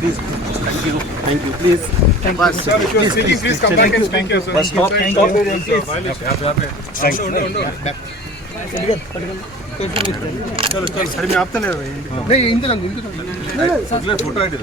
Please, thank you. Please, thank you. Sir, if you are speaking, please come back and speak. But stop, please. Thank you. चलो चलो sir मैं आपता नहीं Inder photo ID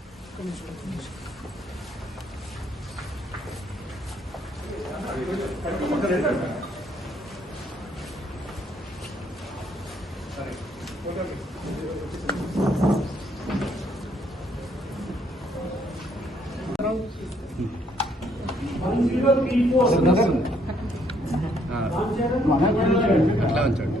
అట్లా ఉంచండి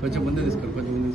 కొంచెం ముందే తీసుకోండి కొంచెం ముందే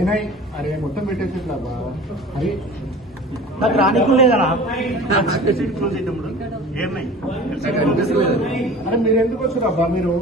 ఏనాయి అరే మొత్తం పెట్టేసి అరే నాకు రానికు లేదనా అరే మీరు ఎందుకు వచ్చారు అబ్బా మీరు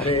అరే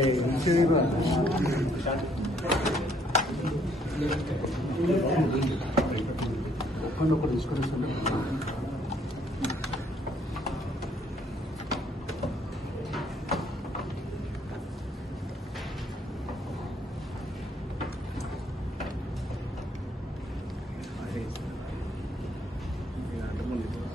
ఒకటి తీసుకొని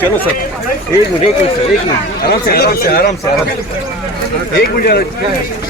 चलो सर, एक मिनट सर, आराम से एक मिनट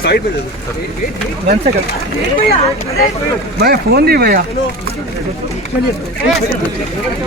साइड में दे दो। 1 सेकंड भैया, फोन दी भैया।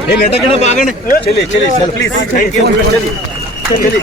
चलिए नेटा बागने चलिए सर प्लीज, थैंक यू। चलिए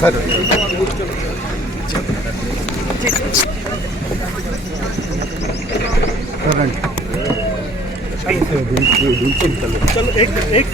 सर चलो एक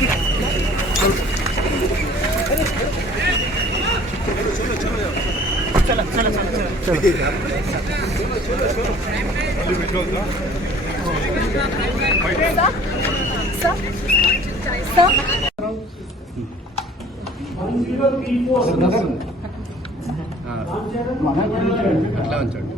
అట్లా ఉంచండి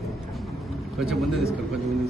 కొంచెం ముందే తీసుకోండి కొంచెం ముందే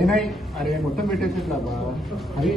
ఏనాయి అరే మొత్తం పెట్టేసి అరే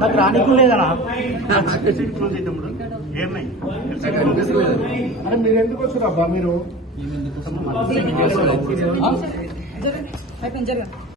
నాకు రానికు లేదనా అరే మీరు ఎందుకు వచ్చారు అబ్బా మీరు